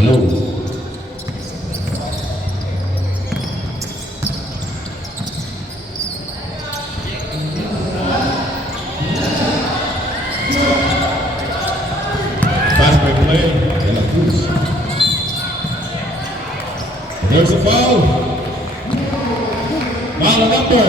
Hello. Fast break play, De La Cruz. There's a foul. Foul number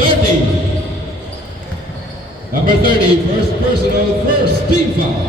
30. Number 30, first personal, first team foul.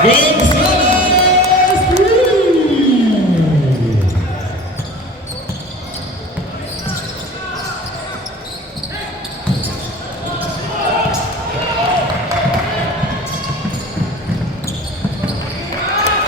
Gonzalez 3!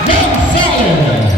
Gonzalez!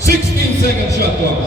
16-second shot clock.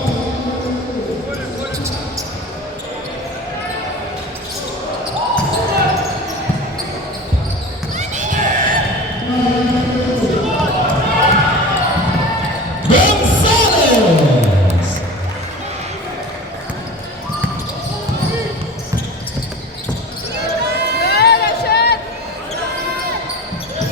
Gonzalez!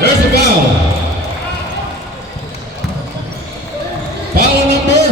There's a foul. Foul number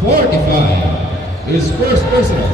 45 is first personal.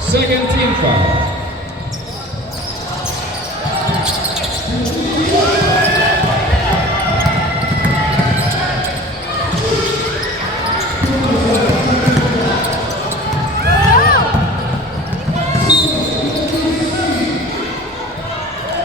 Second team foul.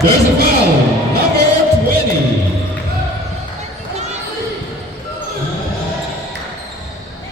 There's a foul, number 20.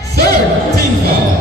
Third team foul.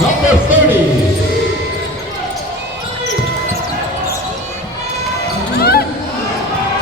Number 30.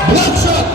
Block shot.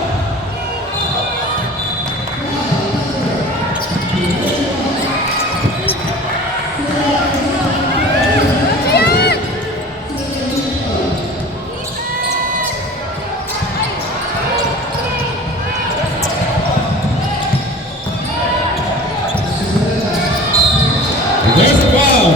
There's a foul.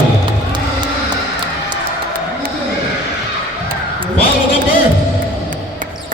Foul number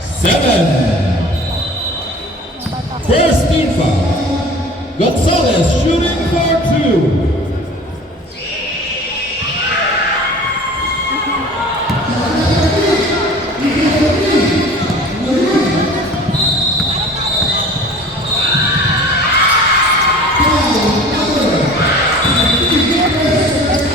7. First team foul. Gonzalez shooting for 2.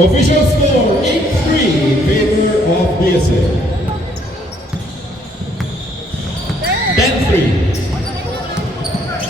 Official score 8-3 in favor of BSA. 10-3.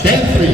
10-3.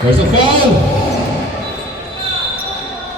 There's a foul.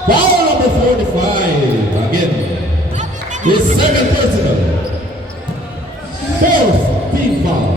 Foul number 45. Again. His second personal. Fourth team foul.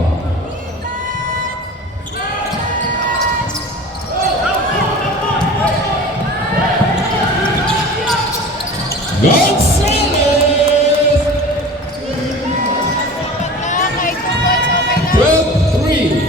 Gonzalez! 12-3.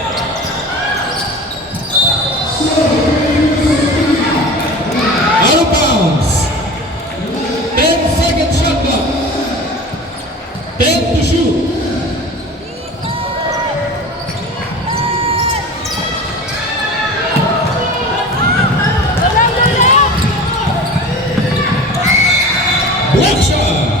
Block shot.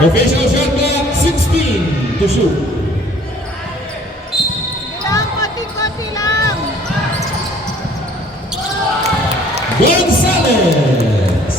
Official shot clock 16 to shoot. Lang, konti-konti lang. Gonzalez.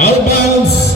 Out of bounds.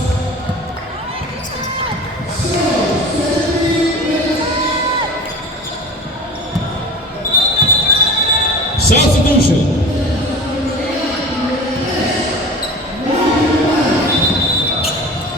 Substitution.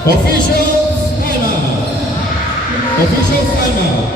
Officials timeout. Officials timeout.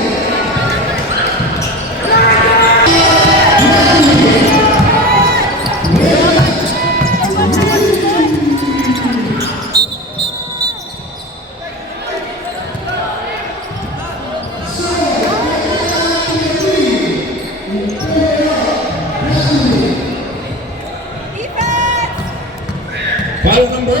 File number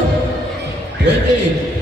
28.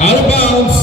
Out of bounds.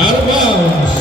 Out of bounds.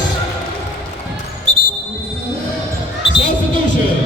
Substitution.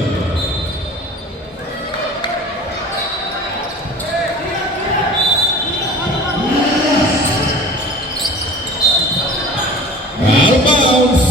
Out of bounds.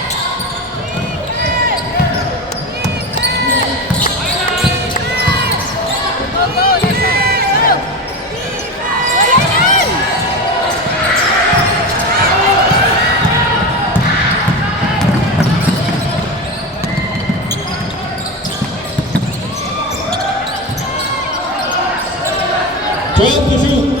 Go, go, let's go. Twelve to shoot.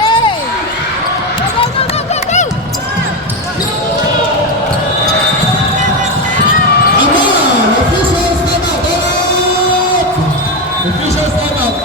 Hey! Go, go, go, go, go, go! Officials timeout.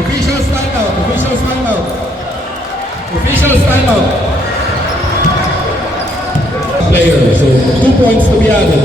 Officials timeout. Officials timeout. Officials timeout. Player, so 2 points to be added.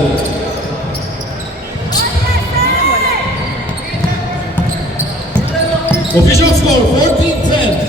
Official score 14-10.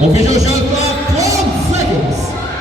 Official shot clock 12 seconds.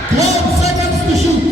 12 seconds to shoot.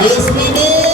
It's the ball.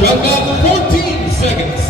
Shot clock 14 seconds.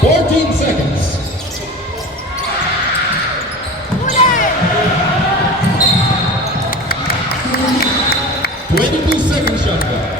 14 seconds. 22 seconds shot clock.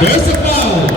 There's a foul.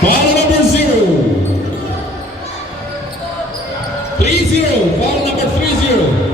Foul number 0. 3-0. Foul number 3-0.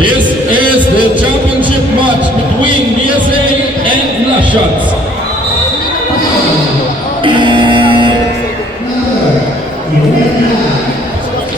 This is the championship match between DSA and Last Shots.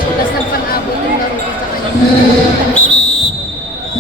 Tapos nagpang-abot yung laro ko sa kanya.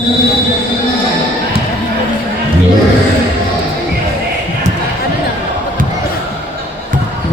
Ano na?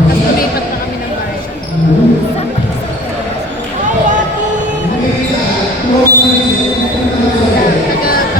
Tapos lumipat na kami ng bar.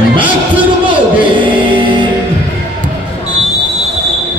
Back to the ball game.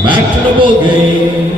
Back to the ball game.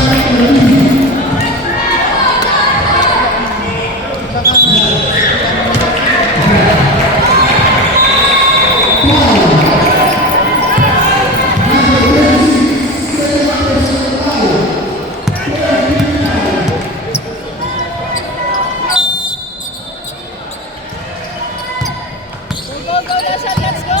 Go, Lashat, let's go!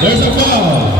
There's a foul.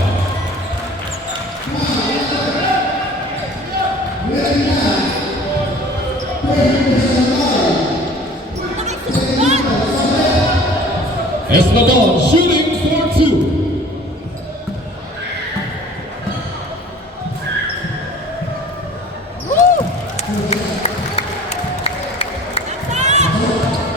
Espadon shooting for 2.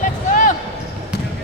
Let's go!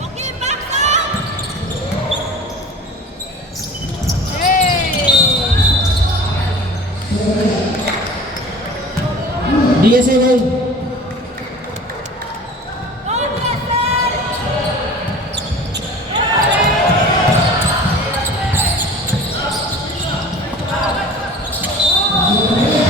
Okay, back up! DSA roll.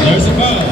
There's a foul.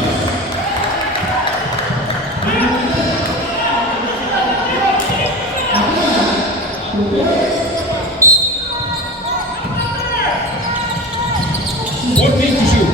To shoot.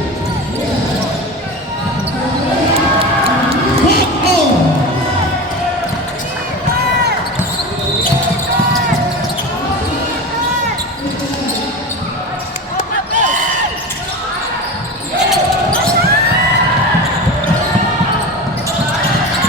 5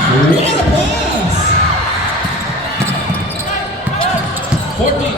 What a pass! 14.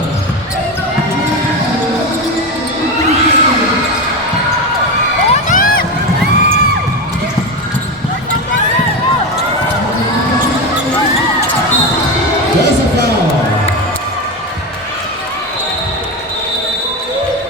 There's a foul.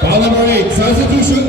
Foul number 8, substitution.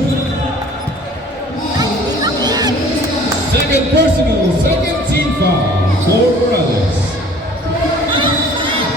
Second personal, second team foul for Morales.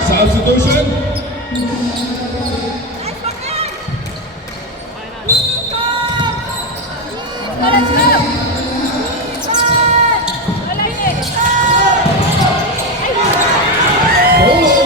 Substitution. Let's go! Hold on.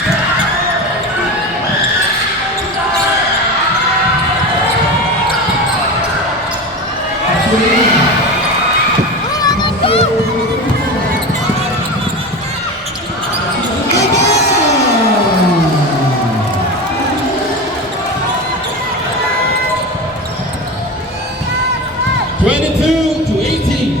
Twenty-two to 18.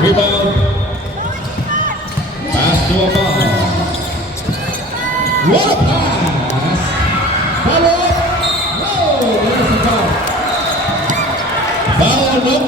Rebound. Pass to Amal. What a pass! Follow up. Whoa, there's a foul. Foul number.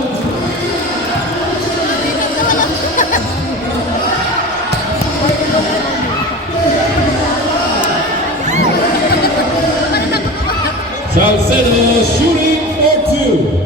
Salcedo shooting for 2.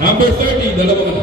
Number 30, dalawa ka na.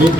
Look.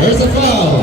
There's a foul.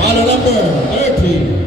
Foul number 30.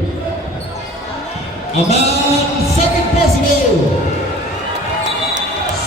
Aman, second personal.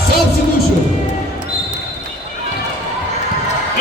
Substitution.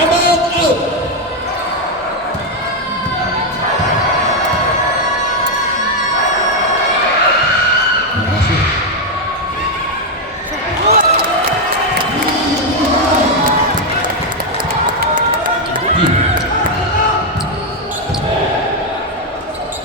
Aman out.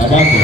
Tabaco.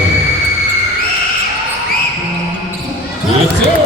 Yes, sir.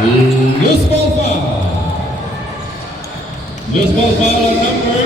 Loose ball foul. Loose ball foul on number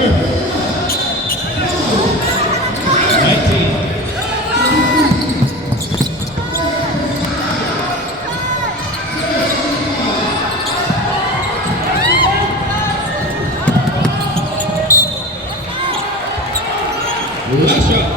19. Last shot.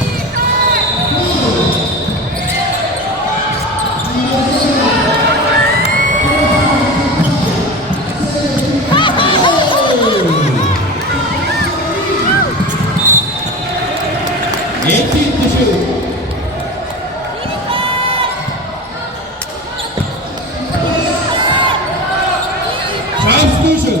Substitution.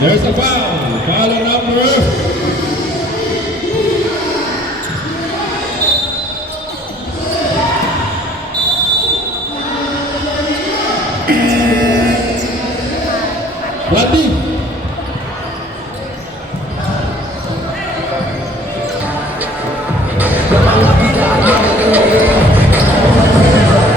There's a foul. Foul number 15.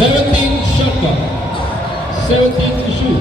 17 shot clock. 17 to shoot.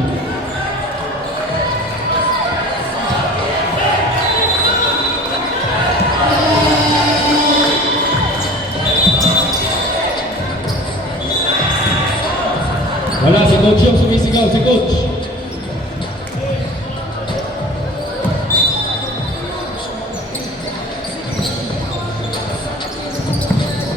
Wala si Coach yung sumisigaw, si Coach.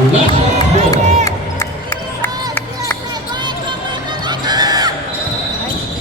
Last shot ball.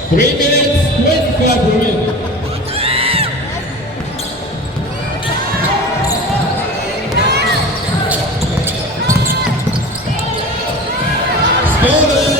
3 minutes, 25 remaining. Stolen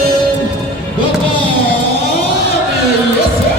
the ball, and yes sir.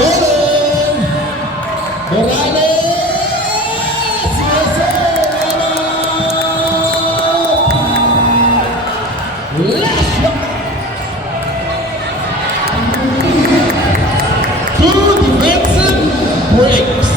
Stolen Morales, yes sir. Last shot. Two defensive breaks.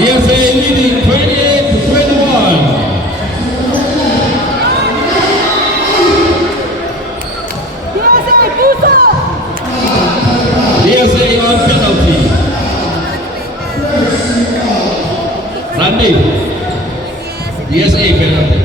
USA leading 28-21. USA on penalty. Randy. USA penalty.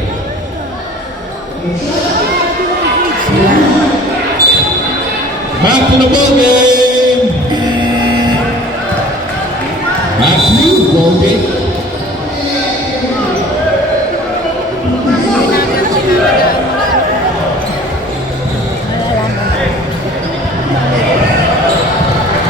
Back to the ball game. Matthew ball game.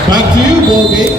Back to you, ball game.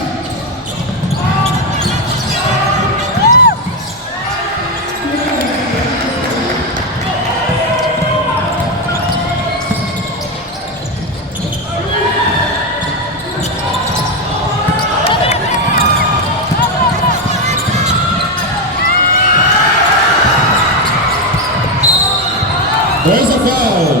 There's a foul.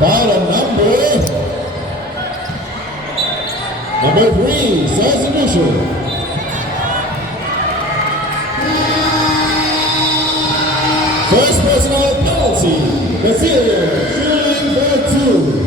Foul on number 3, substitution. First personal penalty. Brazil, shooting for 2.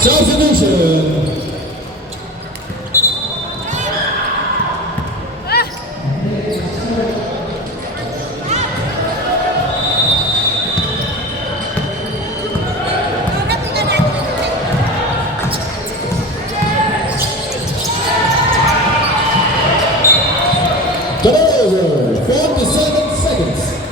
Substitution.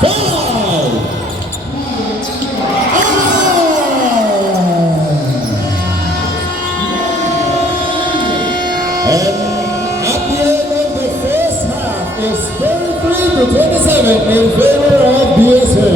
5. And at the end of the first half is 33-27 in favor of BSA.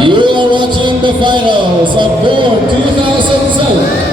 You are watching the finals of Born 2007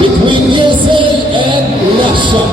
between BSA and Russia.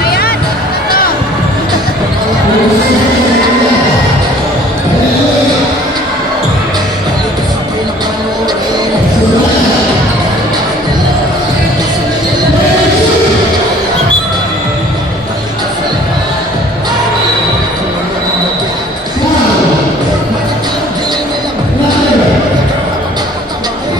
Ayan.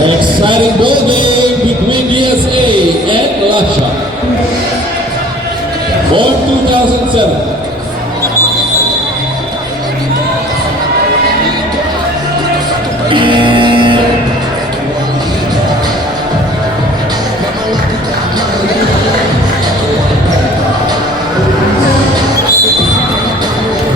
An exciting ball game between BSA and Russia. Born 2007.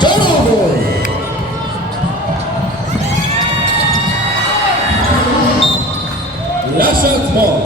Turnover. Russia's ball.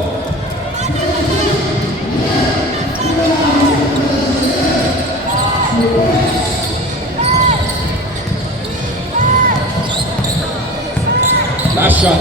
Last shot.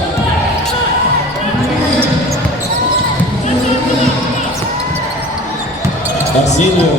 Basilio.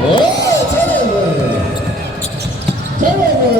Oh, turnover. Turnover.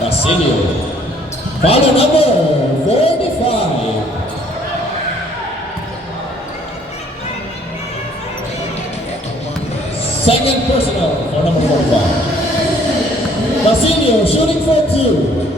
Basilio. Follow number 45. Second personal for number 45. Basilio shooting for 2.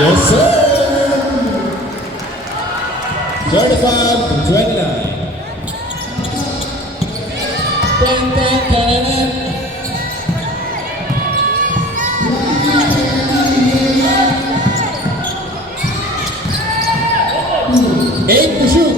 Yes, sir. 35-29. Dun, dun, dun, dun. Eight to shoot.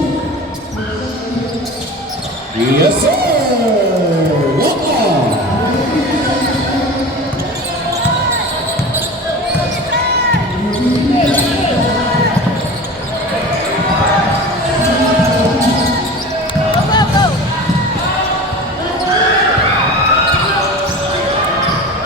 Yes, sir. Walk on.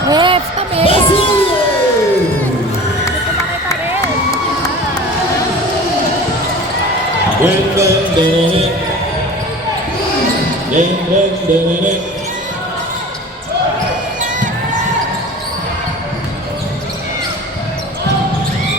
Left kami. Basilio. Kumakita rin. Dun, dun, dun, dun. Dun, dun, dun, dun.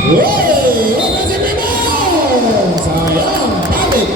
Hey, offensive rebound. Sayang, balik.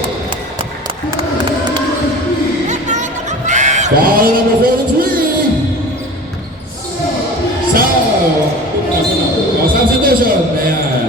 Foul number 43. Substitution. Ayan.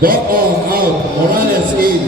Dot on out. Morales in.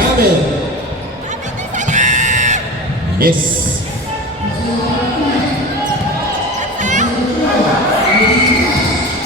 Kamil. Yes.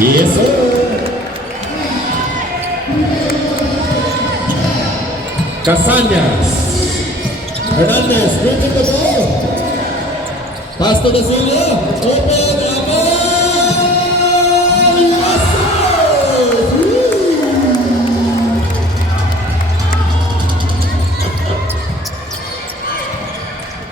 Yes, sir. Casañas. Hernandez bringing the ball. Pass to the senior. Open. Amal. Yes, sir.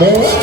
Woo.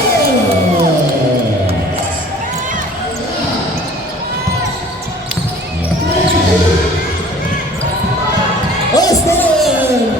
Austin!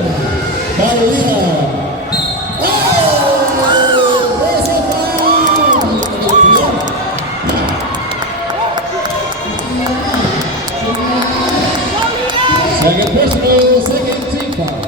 Carolina! Oh! There's a foul! Second personal, second team foul.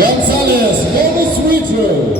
Gonzalez, bonus free throw.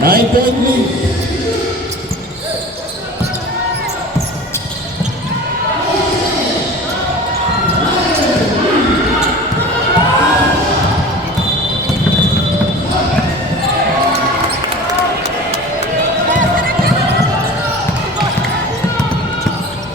Nine-point lead.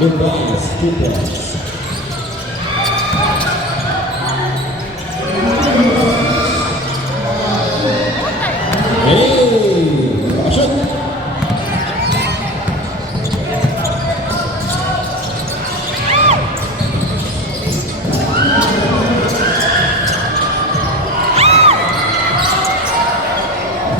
Midwest, two points. Hey, action.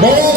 Ball.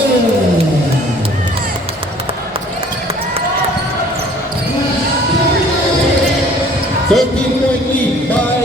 13-point lead by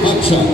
Hotshot.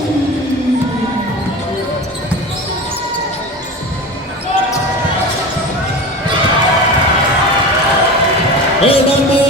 Hernandez.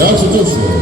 Substitution.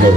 Low.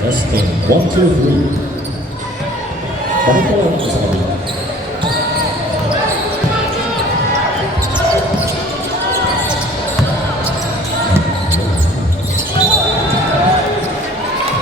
Testing. 1, 2, 3. Bakit ka lang sa kabila?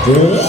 Good.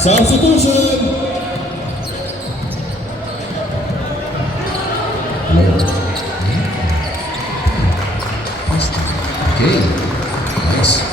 Substitution. Okay, nice.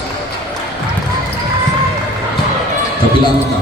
Kabilang ka.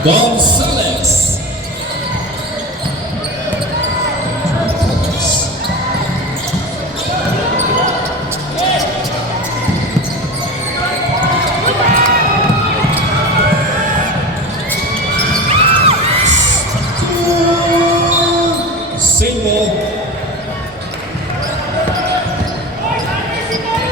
Gonzalez. Single.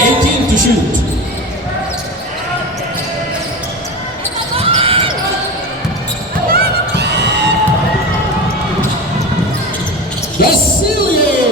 18 to shoot. Basilio.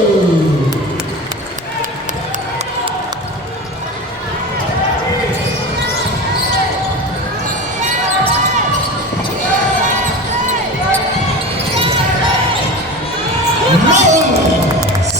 Morales.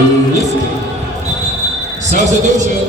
Lifting. Substitution.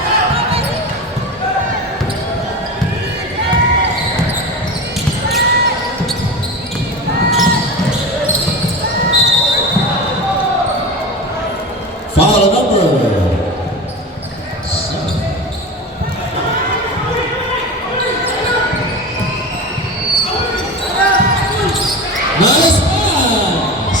Nice pass.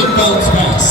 Inbounds pass.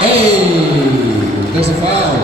Hey, there's a foul.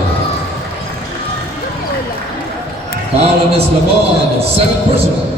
Foul on Islamon, second personal.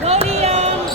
Go, Liam.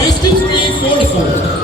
53-44.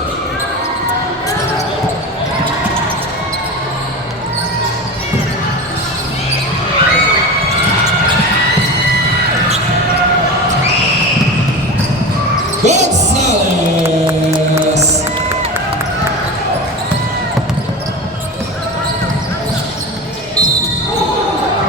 Gonzalez.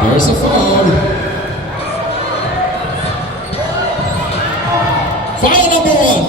There's a foul. Foul number one.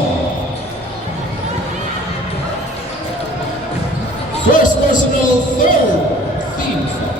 First personal, third team foul.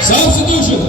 Substitution.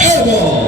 Airball.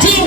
Two.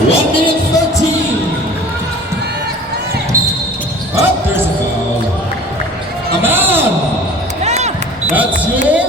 1 minute 13. Up, there's a foul. Aman, that's your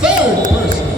third person.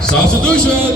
Substitution.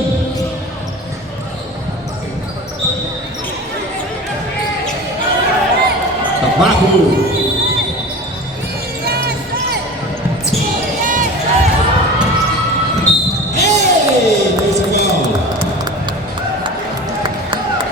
Tabaku.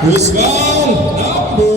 Who's foul? Number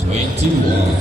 21.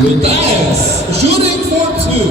Lutayas shooting for two.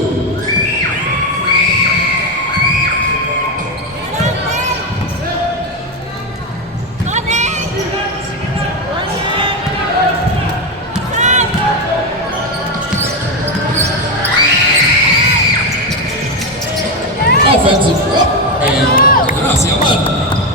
Offensive up and si Aman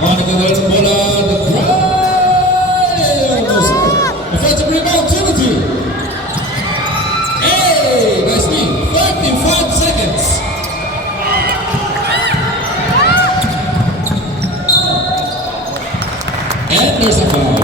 mengendarai bola the ground. No, sorry. Offensive rebound Timothy. Hey, nice knee. 55 seconds. And there's a foul.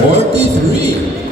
43.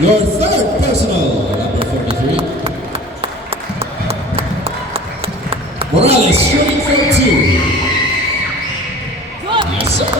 Your third personal, number 43. Morales shooting for two. Yes, sir.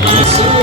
Yes, sir.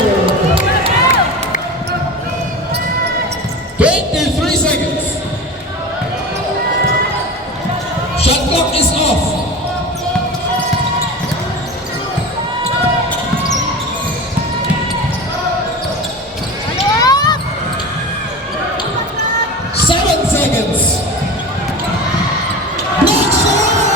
23 seconds. Shot clock is off.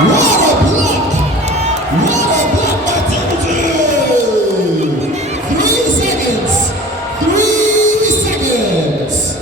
What a block! What a block by Timothy! 3 seconds! 3 seconds!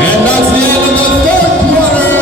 And that's the end of the third quarter.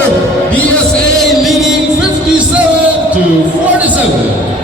DSA leading 57 to 47.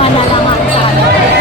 Malalaman sa amin.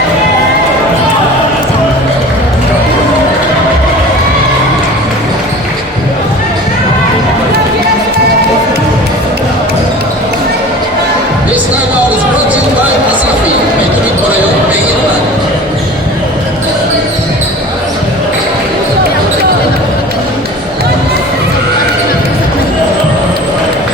This timeout is brought to you by Masafi. May tuloy pa rin yung may inuman.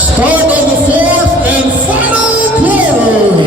Start of the fourth and final quarter.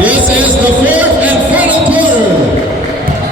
This is the fourth and final quarter.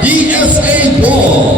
DSA ball.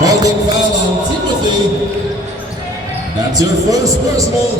Holding foul on Timothy. That's your first personal.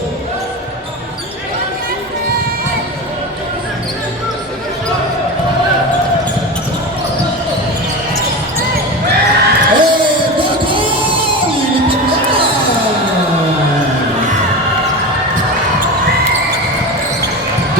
Oh, the goal! Lilipit naman!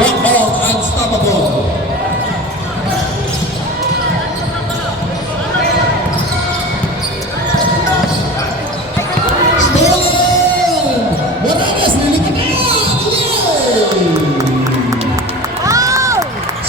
Drop ball, unstoppable.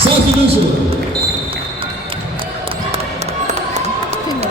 Substitution.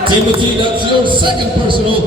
Timothy, that's your second personal.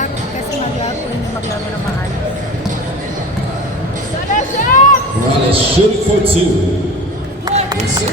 Kasi maglaro ng mahal. Morales shooting for 2. Yes, sir.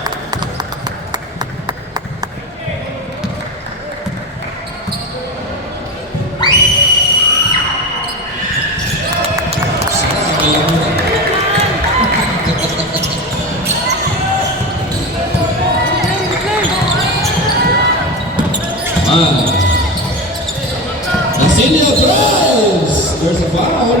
Cecilia drives. There's a foul.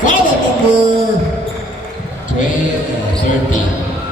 Foul number 30.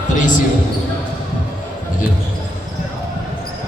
3-0.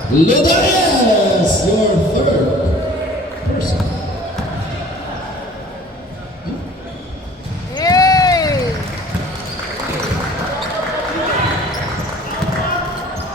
Ludanes, your third person.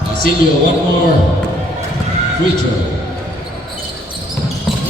Basilio, one more free throw.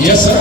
Yes, sir.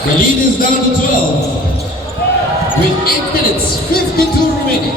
The lead is down to 12 with 8 minutes, 52 remaining.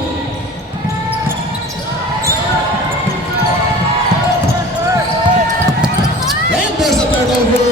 And there's a turnover.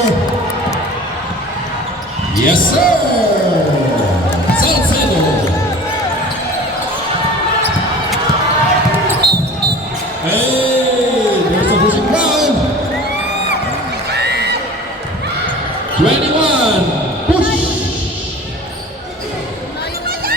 Yes, sir. South Central. Hey, there's a pushing foul. 21, push.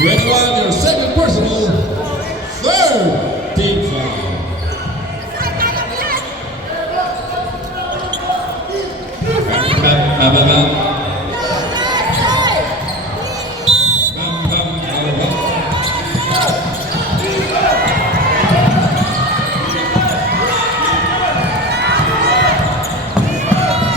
21, your second personal.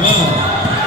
Come on.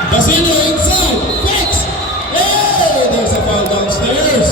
Basilio inside. Fakes. Hey, there's a foul downstairs.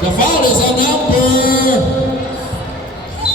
The foul is on number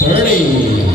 30.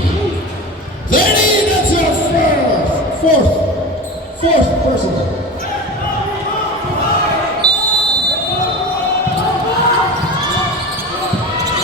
30, that's your fourth personal.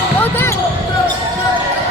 Go back.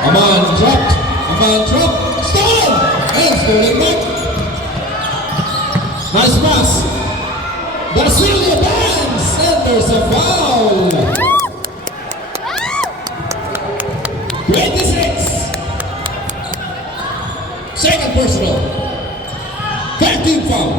Come on, dropped. Come on, dropped. Stolen. And stolen back. Nice pass. Basilio bans. And there's a foul. 26. Second personal. 13 foul.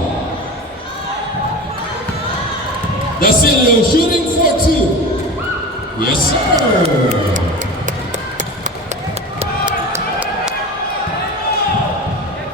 Basilio shooting for 2. Yes, sir.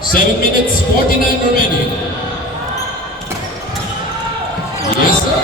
7 minutes, 49 remaining. Yes, sir.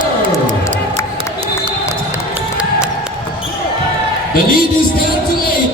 The lead is down to 8.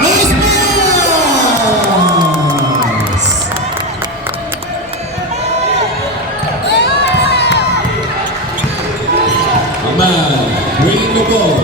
Nice pass! Come on, bring the ball.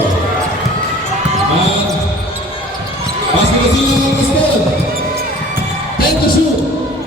Come on. Pass to Basilio on the spot. 10 to shoot.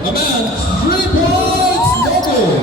Come on, 3 points, no good.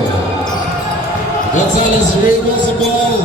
Gonzalez dribbles the ball.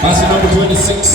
Pass to number 26.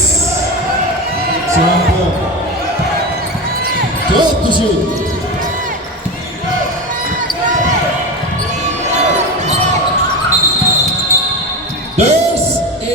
Sampo. 12 to shoot. There's a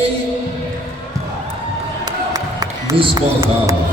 loose ball foul.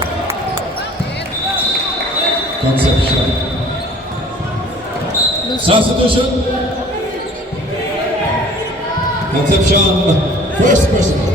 Concepcion. Substitution. Concepcion, first personal.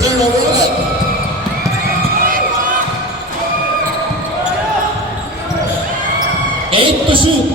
Turnover up. Eight to shoot.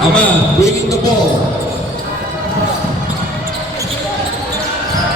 Aman bringing the ball.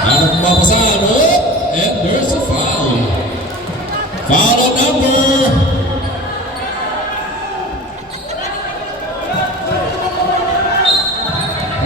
Ano pumapasahan? Oh, and there's a foul. Foul on number.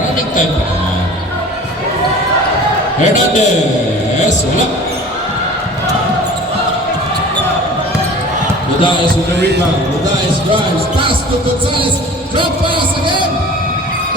Running time pa naman. Hernandez, wala. Rodales with the rebound. Rodales drives, pass to Gonzalez. Drop pass again.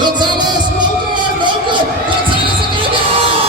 Gonzalez, no good, no good. Gonzalez again. Oh!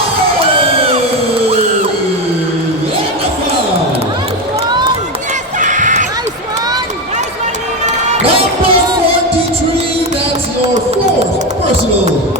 And a foul. Nice one. Nice one, Leon. Number 43, that's your fourth personal.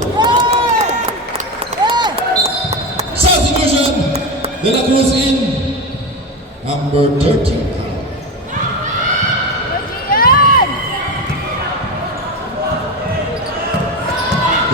Substitution. De La Cruz in. Number 13.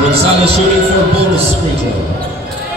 Gonzalez shooting for bonus free throw.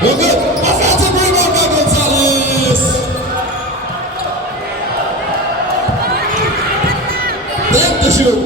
No good. Offensive rebound by Gonzalez. Then to shoot.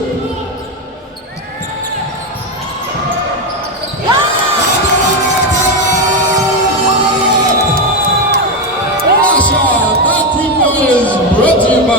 Russia, that 3-point is brought to you by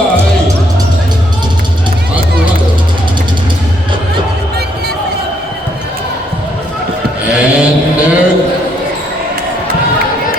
and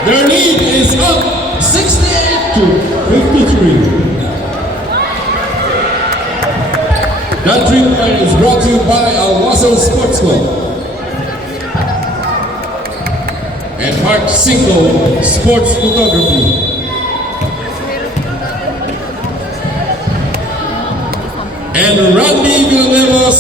their lead is up 68 to 53. That 3-point is brought to you by Al-Wasl Sports Club and Mark Cinco Sports Photography. And Randy Villanueva.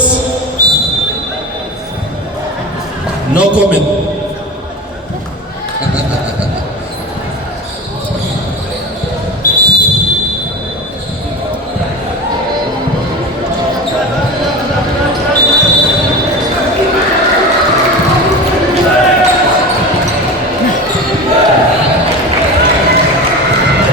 No comment.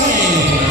line.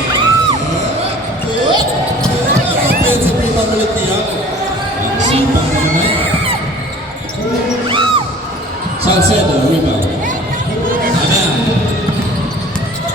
Good. Offensive rebound ulit niya. Ang sipag naman. Salcedo, rebound.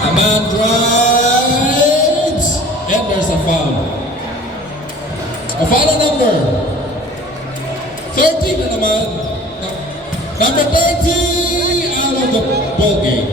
Aman drives. And there's a foul. A final number 13 na naman. Number 30 out of the ball game.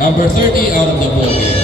Number 30 out of the ball game.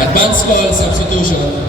Advanced call substitution.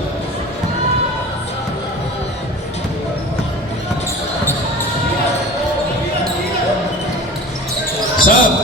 Sub.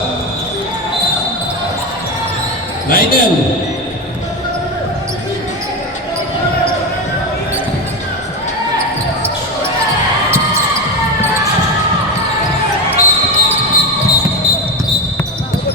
Lionel.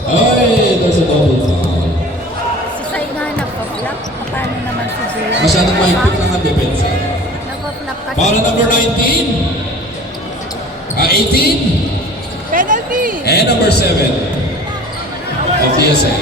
Ay, there's a double foul. Si Sai nga nagpa-flop. Paano naman si Julian? Masyadong mahigpit lang ang depensa. Nagpa-flop kasi. Foul number 19. 18. Penalty! And number 7 of DSA.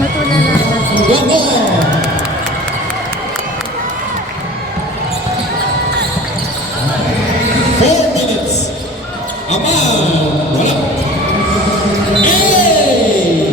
Matulala na si One more. Aman, wala. Hey!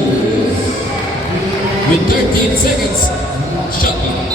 With 13 seconds, shot clock.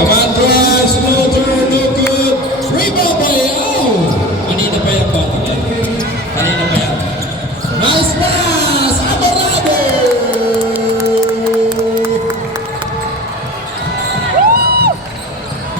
Aman drives, no turn, no good. Rebound by Yao. Kanina pa yan, bata yan. Kanina pa yan. Nice pass, Amarado!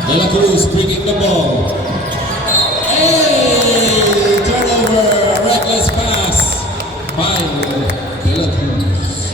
De La Cruz bringing the ball. Hey! Turnover, reckless pass by De La Cruz.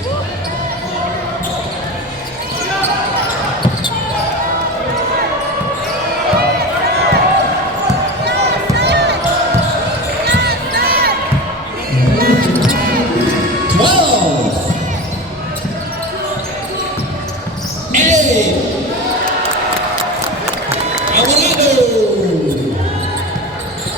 Alvarado!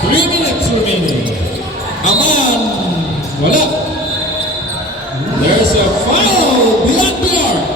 3 minutes remaining. Aman! Wala. There's a foul beyond the arc.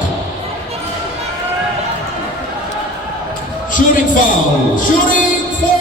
Shooting foul. Shooting for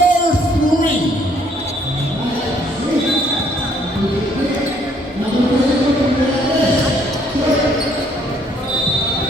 3.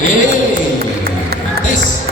Hey! Nice.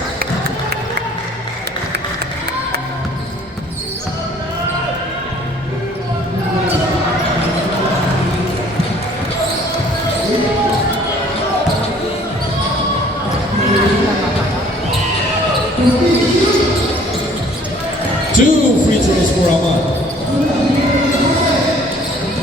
Two free throws for Aman.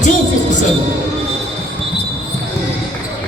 2:57.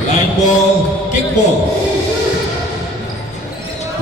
Line ball, kick ball.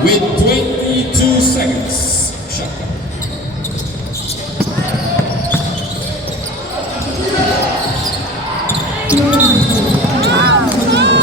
With 22 seconds. Shot clock.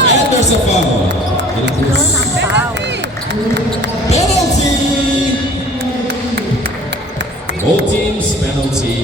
And there's a foul. De La Cruz. Penalty! Both teams penalty.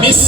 Miss.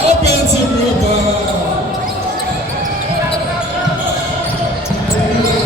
Offensive rebound.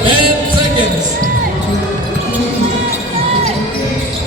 10 seconds.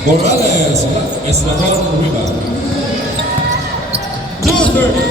Morales is the one rebound. 2:30.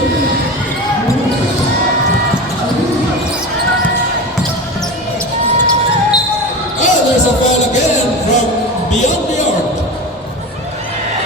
Oh, there's a foul again from beyond the arc.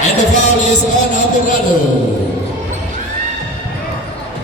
And the foul is on Amorado.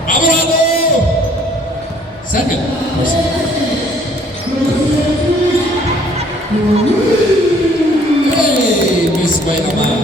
Amorado! Second person. Hey, missed by Amar.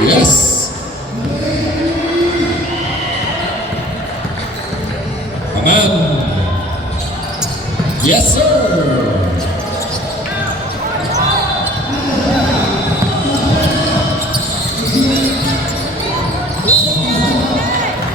Yes. Aman. Yes, sir.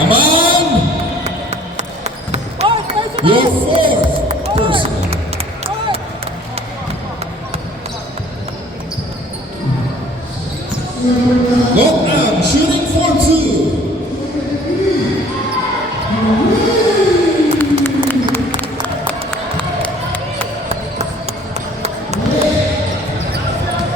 Aman. Fourth personal. Your fourth personal. Fourth. Vietnam shooting for two.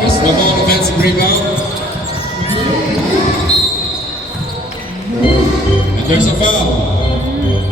That's the ball offensive rebound. And there's a foul.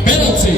Penalty.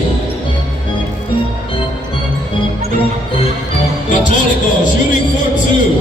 Católico shooting for two.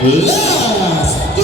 Last 2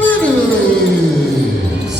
minutes.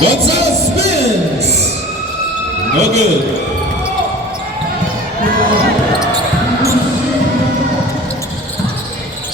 Gonzalez spins. No good.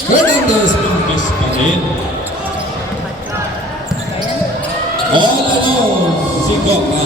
Fernandez miss pa rin. All alone. Si Coca.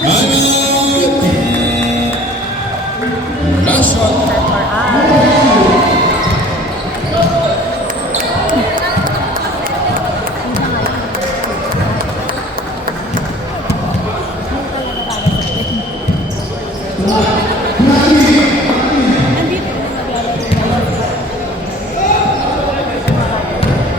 Time out. Last shot.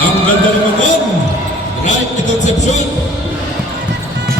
Ang ganda naman. Right ni Concepcion.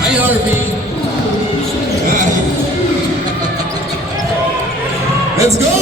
Hi, Harvey. Let's go!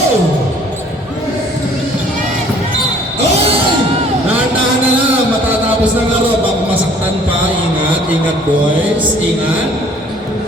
Ay! Dahan-dahan na lang. Matatapos na laro. Baka masaktan pa. Ingat, ingat boys. Ingat.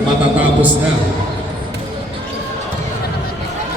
Matatapos na.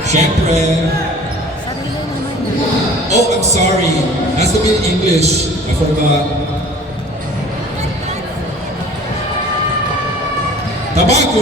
Siyempre. Oh, I'm sorry. Has to be in English. I forgot. Tobacco.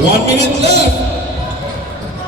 1 minute left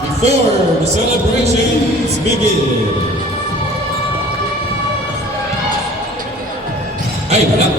before the celebrations begin. Ay, wala.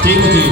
Timothy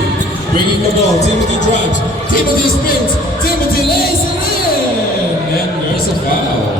bringing the ball. Timothy drives. Timothy spins. Timothy lays it in. And there's a foul.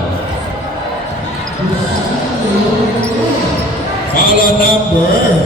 Foul on number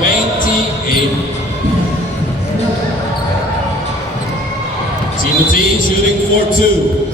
28. Timothy shooting for two.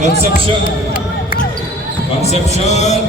Concepcion. Concepcion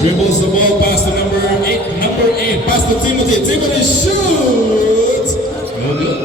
dribbles the ball past the number 8. Number 8 pass to Timothy. Timothy shoots. No good.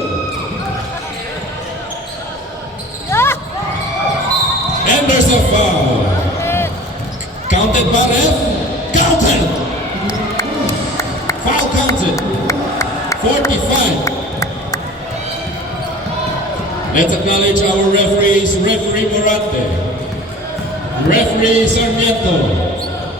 And there's a foul. Counted by ref. Counted. Foul counted. 45. Let's acknowledge our referees, Referee Morante, Referee Sarmiento,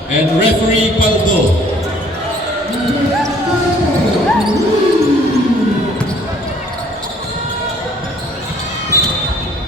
and Referee Paldo.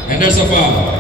And there's a foul.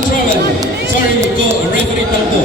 Trouble. Sorry, go, Referee Paldo.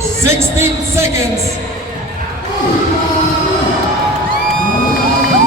16 seconds.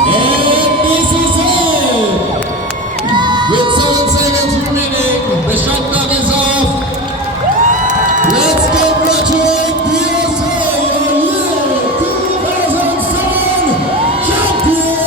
And this is it. With 7 seconds remaining, the shot clock is off. Let's congratulate DSA, your year 2007 champions.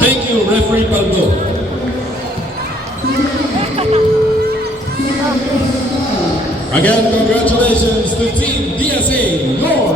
Thank you, Referee Paldo. Again, congratulations to Team DSA, your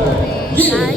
year